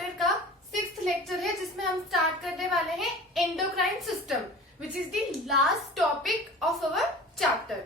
Chapter का 6th lecture है जिसमें हम स्टार्ट करने वाले हैं endocrine system which is the last topic of our chapter.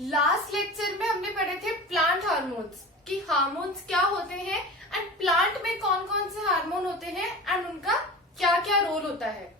Last lecture में हमने पढ़े थे प्लांट हार्मोन्स कि हार्मोन्स क्या होते हैं एंड प्लांट में कौन कौन से हार्मोन होते हैं एंड उनका क्या क्या रोल होता है।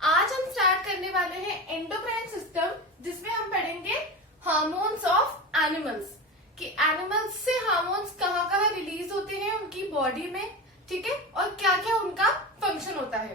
आज हम स्टार्ट करने वाले हैं एंडोक्राइन सिस्टम जिसमें हम पढ़ेंगे हार्मोन्स ऑफ एनिमल्स कि एनिमल्स से हार्मोन्स कहाँ कहाँ रिलीज होते हैं उनकी बॉडी में, ठीक है, और क्या क्या उनका फंक्शन होता है।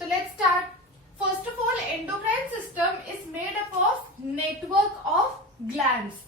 तो let's start. First of all endocrine system is made up of network of glands.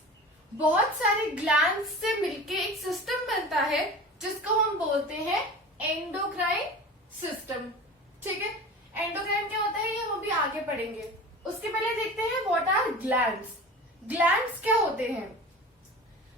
बहुत सारे ग्लैंड्स से मिलके एक सिस्टम बनता है जिसको हम बोलते हैं एंडोक्राइन सिस्टम, ठीक है। एंडोक्राइन क्या होता है ये हम भी आगे पढ़ेंगे। उसके पहले देखते हैं व्हाट आर ग्लैंड्स। ग्लैंड्स क्या होते हैं?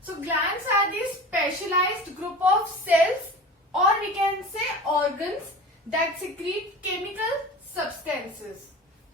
So glands are the specialized group of cells or we can say organs that secrete chemical substances,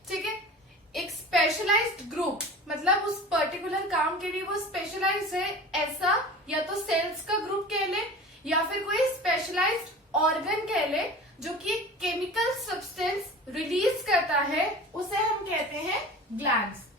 ठीक है। एक स्पेशलाइज्ड ग्रुप मतलब उस पर्टिकुलर काम के लिए वो स्पेशलाइज्ड है, ऐसा या तो सेल्स का ग्रुप कह ले या फिर कोई स्पेशलाइज्ड ऑर्गन कह ले जो कि एक केमिकल सब्सटेंस रिलीज करता है, उसे हम कहते हैं glands.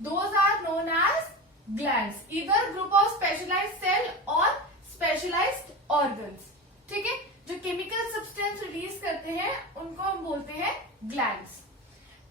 Those are known as glands, either group of specialised cell और स्पेशलाइज्ड ऑर्गन्स, ठीक है। जो केमिकल सब्सटेंस रिलीज करते हैं उनको हम बोलते हैं glands.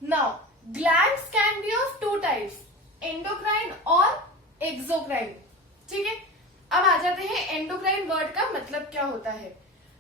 Now glands can be of two types, endocrine और एक्सोक्राइन, ठीक है। अब आ जाते हैं एंडोक्राइन वर्ड का मतलब क्या होता है।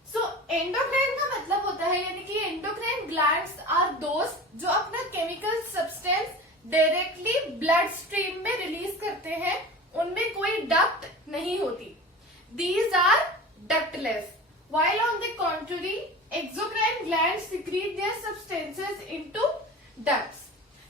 सो एंडोक्राइन का मतलब होता है यानी कि एंडोक्राइन ग्लैंड्स आर दोस्त जो अपना chemical substance directly blood stream में रिलीज करते हैं, उनमें कोई डक्ट नहीं होती। These are ductless, while on the contrary exocrine glands secrete their substances into ducts.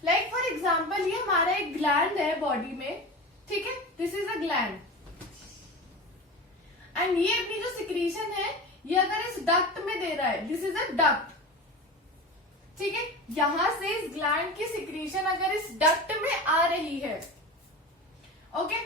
Like for example ये हमारा एक ग्लैंड है बॉडी में, ठीक है, this is a gland and ये अपनी जो सिक्रीशन है ये अगर इस डक्ट में दे रहा है, दिस इज अ डक्ट, ठीक है। यहां से इस ग्लैंड की सिक्रीशन अगर इस डक्ट में आ रही है, okay,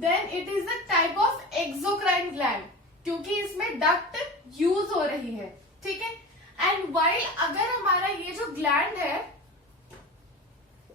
then it is the type of exocrine gland क्योंकि इसमें डक्ट यूज हो रही है, ठीक है। एंड वाइल अगर हमारा ये जो ग्लैंड है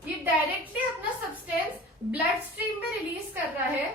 ये डायरेक्टली अपना सब्सटेंस ब्लड स्ट्रीम में रिलीज कर रहा है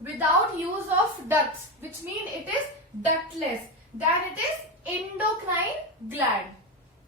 without use of ducts which mean it is ductless, then it is endocrine gland,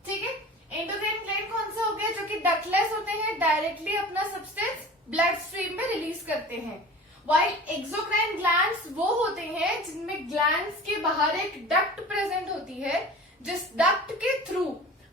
ठीक है। एंडोक्राइन ग्लैंड कौन सा हो गया? जो कि डक्टलेस होते हैं, डायरेक्टली अपना सब्सटेंस ब्लड स्ट्रीम में रिलीज करते हैं। वाइल एक्सोक्राइन ग्लैंड्स वो होते हैं जिनमें ग्लैंड्स के बाहर एक डक्ट प्रेजेंट होती है जिस डक्ट के थ्रू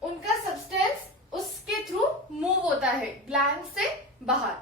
उनका सब्सटेंस उसके थ्रू मूव होता है ग्लैंड से बाहर,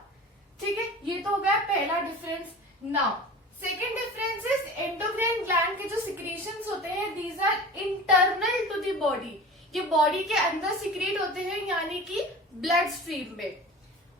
ठीक है। ये तो हो गया पहला difference. Now second difference is endocrine gland के जो सिक्रीशंस होते हैं these are internal to the body, ये बॉडी के अंदर सिक्रीट होते हैं यानी कि ब्लड स्ट्रीम में।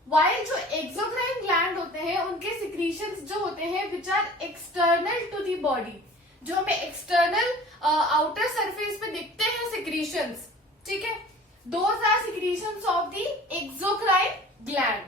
वाइल जो एक्सोक्राइन ग्लैंड होते हैं उनके सिक्रीशंस जो होते हैं which are external to the body, जो हमें एक्सटर्नल आउटर सरफेस पे दिखते हैं सिक्रीशंस, ठीक है, those are secretions of the exocrine gland.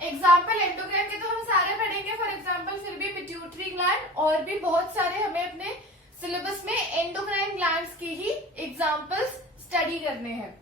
Example endocrine के तो हम सारे पढ़ेंगे, फॉर एग्जाम्पल फिर भी पिट्यूटरी ग्लैंड और भी बहुत सारे हमें अपने सिलेबस में एंडोक्राइन ग्लैंड्स की ही एग्जाम्पल्स स्टडी करने हैं।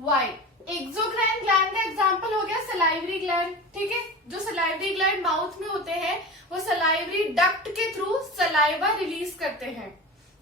वाई एक्सोक्राइन ग्लैंड का एग्जाम्पल हो गया सलाइवरी ग्लैंड, ठीक है। जो सलाइवरी ग्लैंड माउथ में होते हैं वो सलाइवरी डक्ट के थ्रू सलाइवा रिलीज करते हैं,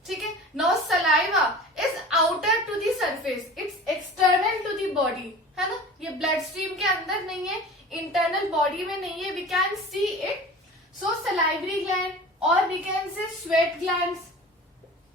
ठीक है। Now saliva is outer to the surface, it's external to the body, है ना, ये ब्लड स्ट्रीम के अंदर नहीं है, इंटरनल बॉडी में नहीं है, we can see it. So salivary gland और we can say sweat glands,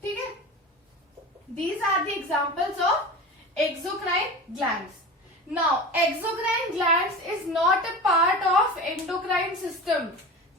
ठीक है। These are the examples of exocrine glands. Now exocrine glands is not a part of endocrine system,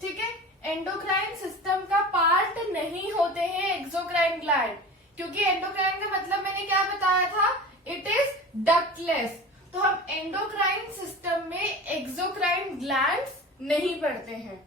ठीक है। Endocrine system का part नहीं होते हैं exocrine gland क्योंकि एंडोक्राइन का मतलब मैंने क्या बताया था, इट इज डक्टलेस। तो हम एंडोक्राइन सिस्टम में एक्सोक्राइन ग्लैंड्स नहीं पढ़ते हैं,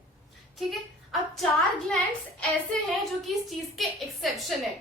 ठीक है। अब 4 ग्लैंड्स ऐसे हैं जो कि इस चीज के एक्सेप्शन है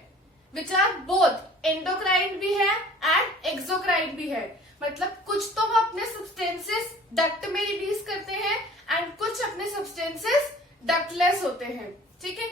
विच आर बोथ एंडोक्राइन भी है एंड एक्सोक्राइन भी है, मतलब कुछ तो वो अपने सब्सटेंसेस डक्ट में रिलीज करते हैं एंड कुछ अपने सब्सटेंसेस डक्टलेस होते हैं, ठीक है।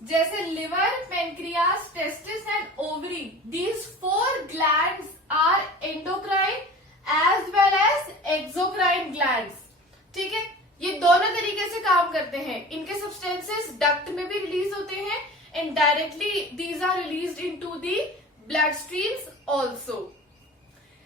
जैसे liver, pancreas pancreas, testis and ovary. These 4 glands are endocrine as well as exocrine glands. ठीक है, ये दोनों तरीके से काम करते हैं. इनके सब्सटेंसेस डक्ट में भी रिलीज होते हैं and directly these are released into the blood streams also.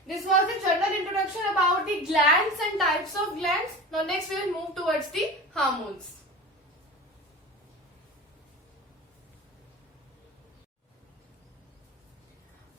This was the general introduction about the glands and types of glands. Now next we will move towards the hormones.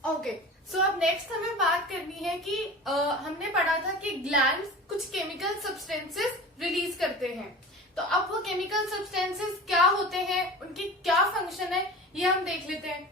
Okay, so अब next हमें बात करनी है कि हमने पढ़ा था कि glands कुछ chemical substances release करते हैं. तो अब वो केमिकल सब्सटेंसेस क्या होते हैं, उनकी क्या फंक्शन है, ये हम देख लेते हैं.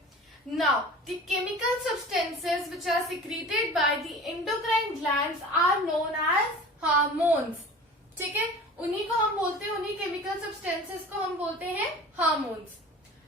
Now the chemical substances which are secreted by the endocrine glands are known as hormones. ठीक है, उन्हीं को हम बोलते हैं, उन्हीं केमिकल सब्सटेंसेस को हम बोलते हैं hormones.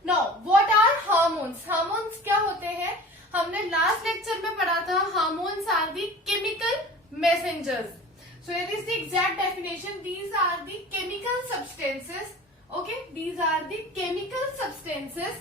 Now what are hormones? Hormones क्या होते हैं? हमने लास्ट लेक्चर में पढ़ा था hormones are the chemical messengers. So here is the exact definition. These are the chemical substances. Okay, these are the chemical substances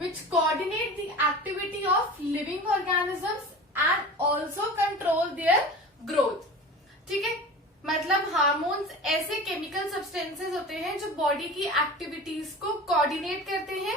which coordinate the activity of living organisms and also control their growth. ठीक है, मतलब hormones ऐसे chemical substances होते हैं जो body की activities को coordinate करते हैं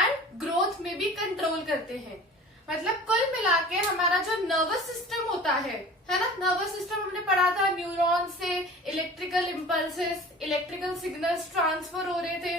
एंड ग्रोथ में भी कंट्रोल करते हैं. मतलब कुल मिला के हमारा जो नर्वस सिस्टम होता है ना, नर्वस सिस्टम हमने पढ़ा था, न्यूरॉन से electrical impulses, electrical signals transfer हो रहे थे.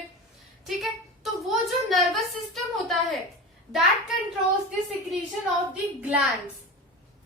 ठीक है, तो वो जो नर्वस सिस्टम होता है that controls the secretion of the glands.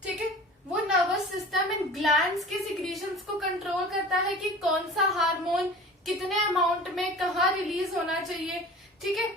ठीक है, वो नर्वस सिस्टम इन ग्लैंड्स के सिक्रीशंस को कंट्रोल करता है कि कौन सा हार्मोन कितने अमाउंट में कहाँ रिलीज होना चाहिए. ठीक है,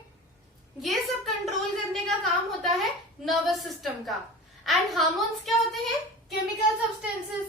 ये सब कंट्रोल करने का काम होता है नर्वस सिस्टम का. एंड हार्मोन्स क्या होते हैं? केमिकल सब्सटेंसेस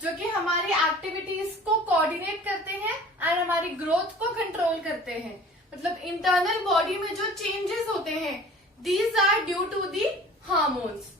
जो कि हमारी एक्टिविटीज को कोऑर्डिनेट करते हैं एंड हमारी ग्रोथ को कंट्रोल करते हैं. मतलब इंटरनल बॉडी में जो चेंजेस होते हैं these are due to the hormones.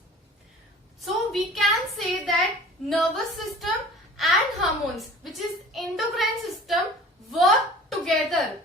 So we can say that nervous system and hormones which is endocrine system work together.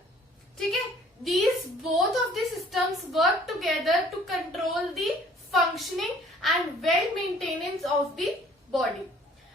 ठीक है, these both of the systems work together to control the functioning and well maintenance of the body.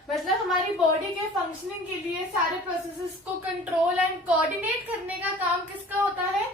मतलब हमारी body के functioning के लिए सारे processes को control and coordinate करने का काम किसका होता है?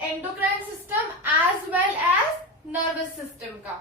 Endocrine system as well as nervous system का.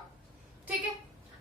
ठीक है,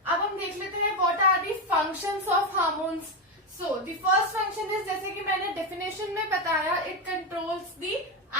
अब हम देख लेते हैं what are the functions of hormones. So the first function is, जैसे कि मैंने डेफिनेशन में बताया, it controls the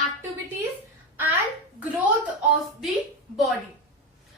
activities and growth of the body.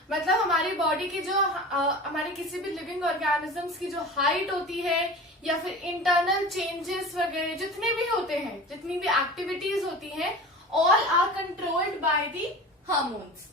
मतलब हमारी बॉडी की जो हमारी किसी भी लिविंग ऑर्गेनिजम्स की जो हाइट होती है या फिर इंटरनल चेंजेस वगैरह जितने भी होते हैं, जितनी भी एक्टिविटीज होती हैं, all are controlled by the hormones.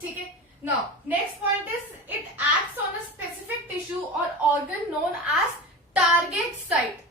ठीक है, now next point is it acts on a specific tissue और organ known as target site.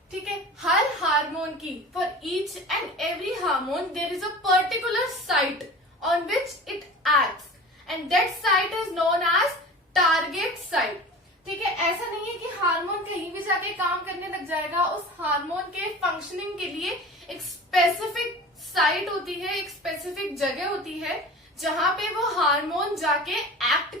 ठीक है, हर हार्मोन की, for each and every hormone there is a particular site on which it acts and that site is known as target site. ठीक है, ऐसा नहीं है कि हार्मोन कहीं भी जाके काम करने लग जाएगा. उस हार्मोन के फंक्शनिंग के लिए एक स्पेसिफिक साइट होती है, एक स्पेसिफिक जगह होती है जहां पे वो हार्मोन जाके एक्ट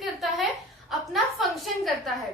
करता है, अपना फंक्शन करता है.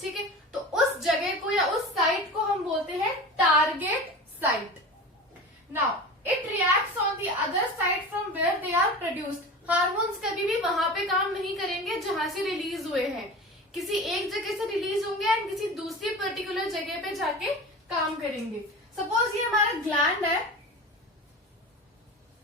ठीक है, तो उस जगह को या उस साइट को हम बोलते हैं target site. Now it reacts on the other site from where they are produced. हार्मोन्स कभी भी वहां पे काम नहीं करेंगे जहां से रिलीज हुए हैं. किसी एक जगह से रिलीज होंगे एंड किसी दूसरी पर्टिकुलर जगह पे जाके काम करेंगे. सपोज ये हमारा ग्लैंड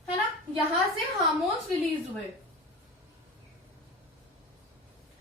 है ना, यहां से हार्मोन्स रिलीज हुए.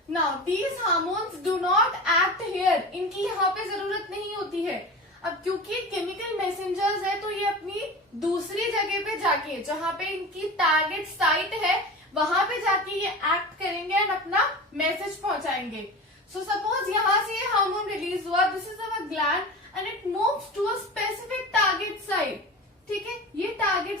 Now these hormones do not act here. इनकी यहाँ पे जरूरत नहीं होती है. अब क्योंकि केमिकल मैसेंजर्स है तो ये अपनी दूसरी जगह पे जाके, जहां पे इनकी टारगेट साइट है, वहां पे जाके ये एक्ट करेंगे एंड अपना मैसेज पहुंचाएंगे. सो सपोज यहां से ये हार्मोन रिलीज हुआ, this is our gland and it moves to a specific target site. ठीक है, ये टारगेट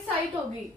साइट होगी.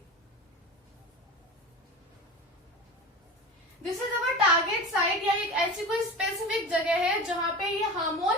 This is our target site, या एक ऐसी कोई स्पेसिफिक जगह है जहां पे ये हार्मोन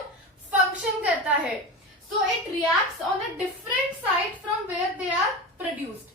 फंक्शन करता है. So it reacts on a different site from where they are produced.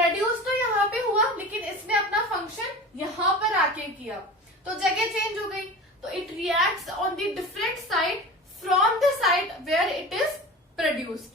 Produce तो यहाँ पे हुआ, लेकिन इसने अपना फंक्शन यहाँ पर आके किया, तो जगह चेंज हो गई. तो it reacts on the different side from the side where it is produced,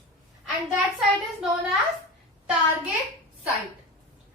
and that side is known as target site.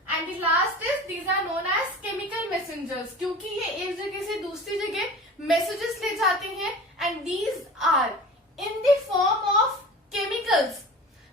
And the last is these are known as chemical messengers, क्योंकि ये एक जगह से दूसरी जगह messages ले जाते हैं, and these are in the form of chemicals.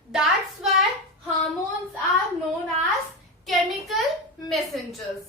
That's why hormones are known as chemical messengers.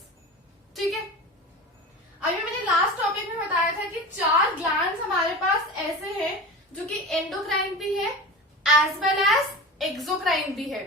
ठीक है, अभी मैंने लास्ट टॉपिक में बताया था कि 4 ग्लैंड्स हमारे पास ऐसे हैं जो कि एंडोक्राइन भी है एज वेल एज एक्सोक्राइन भी है.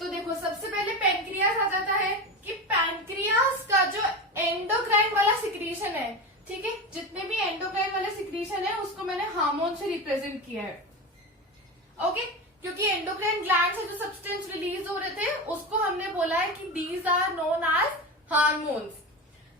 तो देखो, सबसे पहले पैंक्रियास आ जाता है कि पैंक्रियास का जो एंडोक्राइन वाला सिक्रीशन है, ठीक है, जितने भी एंडोक्राइन वाला सिक्रीशन है उसको मैंने हार्मोन से रिप्रेजेंट किया है. ओके, क्योंकि एंडोक्राइन ग्लैंड से जो सब्सटेंस रिलीज हो रहे थे उसको हमने बोला है कि these are known as hormones.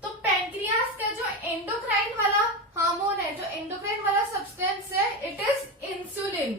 तो पैंक्रियास का जो एंडोक्राइन वाला हार्मोन है, जो एंडोक्राइन वाला सब्सटेंस है, इट इज इंसुलिन.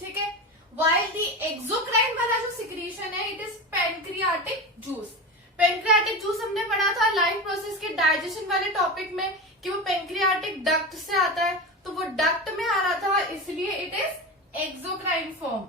ठीक है, while the exocrine वाला जो सिक्रीशन है, it is pancreatic juice. Pancreatic juice हमने पढ़ा था लाइफ प्रोसेस के डाइजेशन वाले टॉपिक में कि वो पैंक्रियाटिक डक्ट से आता है, तो वो डक्ट में आ रहा था, इसलिए इट इज एक्सोक्राइन फॉर्म.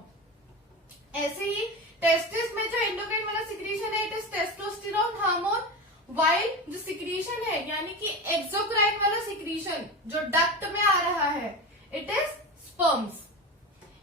ऐसे ही टेस्टिस में जो एंडोक्राइन वाला सिक्रीशन है, it is testosterone hormone. While जो सिक्रीशन है यानी कि एक्सोक्राइन वाला सिक्रीशन जो डक्ट में आ रहा है, इट इज स्पर्म्स.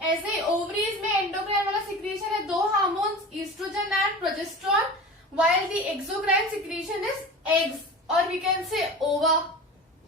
ऐसे ही ओवरीज में एंडोक्राइन वाला सिक्रीशन है 2 hormones, oestrogen and progesterone, while the exocrine secretion is eggs और वी कैन से ओवा.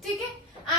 ठीक है,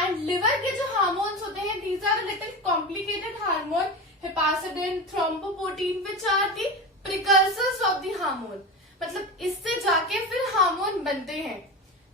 एंड लिवर के जो हार्मोन्स होते हैं, these are little complicated hormone, hepcidin, thrombopoietin, which are the precursors of the hormone. मतलब इससे जाके फिर हार्मोन बनते हैं.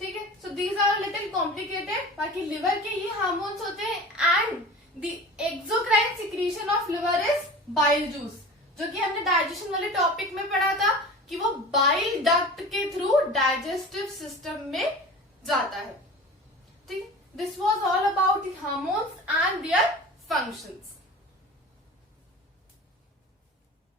ठीक है, so these are little complicated. बाकी लिवर के ये हार्मोन्स होते हैं, and The exocrine secretion of liver is bile juice, जो कि हमने डाइजेशन वाले टॉपिक में पढ़ा था कि वो बाइल डक्ट के थ्रू डाइजेस्टिव सिस्टम में जाता है. ठीक, this was all about the hormones and their functions.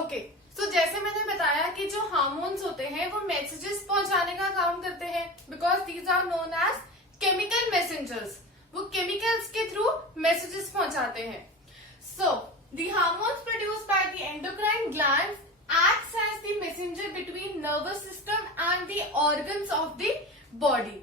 Okay, so जैसे मैंने बताया कि जो हार्मोन्स होते हैं वो मैसेजेस पहुंचाने का काम करते हैं, because these are known as chemical messengers. वो केमिकल्स के थ्रू मैसेजेस पहुंचाते हैं. So the hormones produced by the endocrine glands acts as the messenger between nervous system and the organs of the body.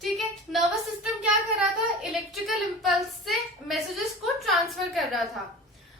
ठीक है, नर्वस सिस्टम क्या कर रहा था, इलेक्ट्रिकल इम्पल्स से मैसेजेस को ट्रांसफर कर रहा था,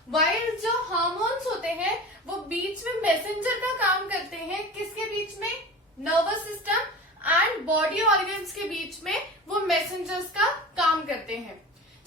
वाइल जो हार्मोन्स होते हैं वो बीच में मैसेंजर का काम करते हैं. किसके बीच में, nervous system and body organs के बीच में वो मैसेंजर्स का काम करते हैं.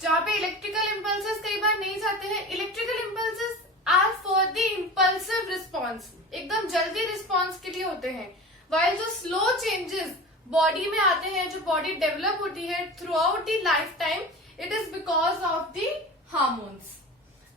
जहां पे इलेक्ट्रिकल इम्पल्सेस कई बार नहीं जाते हैं. Electrical impulses are for the impulsive response, एकदम जल्दी रिस्पॉन्स के लिए होते हैं. वाइल जो स्लो चेंजेस बॉडी में आते हैं, जो बॉडी डेवलप होती है throughout the life time, it is because of the hormones.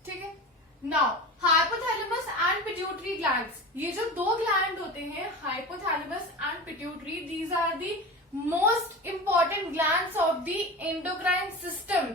ठीक है, now hypothalamus and pituitary glands, ये जो 2 ग्लैंड होते हैं, hypothalamus and pituitary, these are the most important glands of the endocrine system,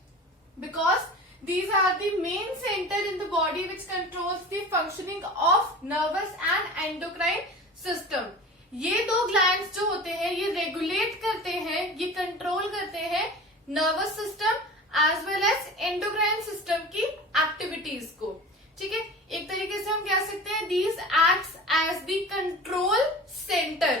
because these are the main center in the body which controls the functioning of nervous and endocrine system. ये 2 glands जो होते हैं ये regulate करते हैं, ये control करते हैं nervous system as well as endocrine system की एक्टिविटीज को. ठीक है, एक तरीके से हम कह सकते हैं these acts as the control centre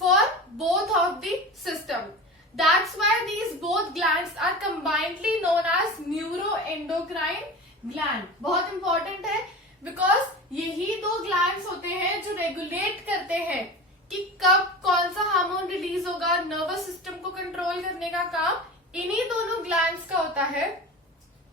for both of the system. That's why these both glands are combinedly known as neuroendocrine gland. बहुत इंपॉर्टेंट है बिकॉज यही 2 ग्लैंड्स होते हैं जो रेगुलेट करते हैं कि कब कौन सा हार्मोन रिलीज होगा. नर्वस सिस्टम को कंट्रोल करने का काम इन्हीं दोनों ग्लैंड्स का होता है.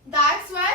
That's why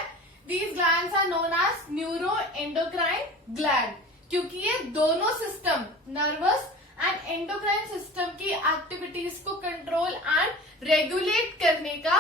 these glands are known as neuroendocrine gland, क्योंकि ये दोनों system nervous and endocrine system की एक्टिविटीज को कंट्रोल एंड रेगुलेट करने का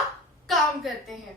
काम करते हैं.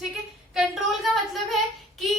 ठीक है, कंट्रोल का मतलब है कि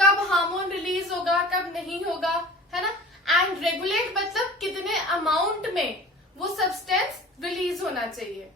कब हार्मोन रिलीज होगा कब नहीं होगा, है ना. एंड रेगुलेट मतलब कितने अमाउंट में वो सब्सटेंस रिलीज होना चाहिए.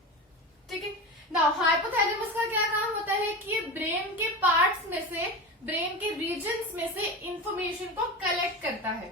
ठीक है, नाउ हाइपोथैलेमस का क्या काम होता है कि ये ब्रेन के पार्ट्स में से, ब्रेन के रीजन्स में से इंफॉर्मेशन को कलेक्ट करता है।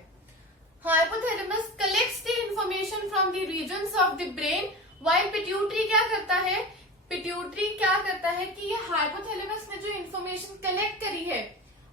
Hypothalamus collects the information from the regions of the brain, while pituitary क्या करता है, पिट्यूटरी क्या करता है कि ये हाइपोथैलेमस ने जो इंफॉर्मेशन कलेक्ट करी है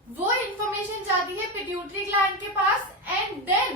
वो इंफॉर्मेशन जाती है पिट्यूटरी ग्लैंड के पास, and then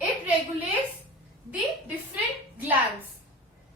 it regulates the different glands.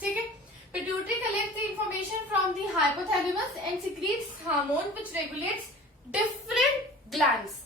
ठीक है, pituitary collects the information from the hypothalamus and secretes hormone which regulates different glands.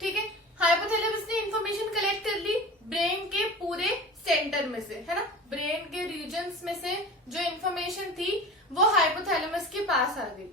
ठीक है, हाइपोथैलेमस ने इंफॉर्मेशन कलेक्ट कर ली ब्रेन के पूरे सेंटर में से, है ना, ब्रेन के रीजन्स में से जो इंफॉर्मेशन थी वो हाइपोथैलेमस के पास आ गई।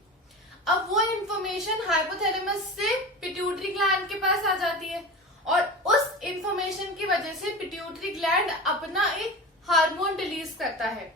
अब वो इंफॉर्मेशन हाइपोथैलेमस से पिट्यूटरी ग्लैंड के पास आ जाती है और उस इंफॉर्मेशन की वजह से पिट्यूटरी ग्लैंड अपना एक हार्मोन रिलीज करता है,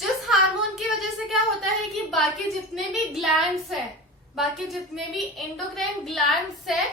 जिस हार्मोन की वजह से क्या होता है कि बाकी जितने भी ग्लैंड्स हैं, बाकी जितने भी एंडोक्राइन ग्लैंड्स हैं,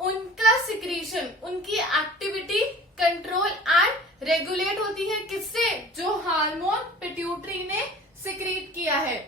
उनका सिक्रीशन, उनकी एक्टिविटी कंट्रोल एंड रेगुलेट होती है। किससे? जो हार्मोन पिट्यूटरी ने सिक्रीट किया है।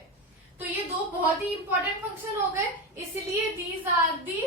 तो ये दो बहुत ही इंपॉर्टेंट फंक्शन हो गए, इसलिए these are the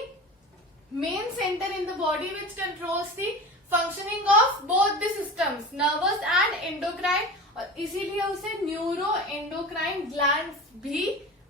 main centre in the body which controls the functioning of both the systems, nervous and endocrine, और इसीलिए उसे न्यूरो एंडोक्राइन ग्लैंड्स भी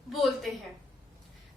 बोलते हैं।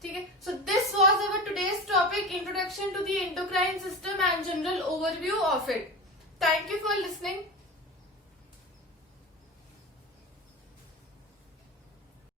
ठीक है, so this was our today's topic, introduction to the endocrine system and general overview of it. Thank you for listening.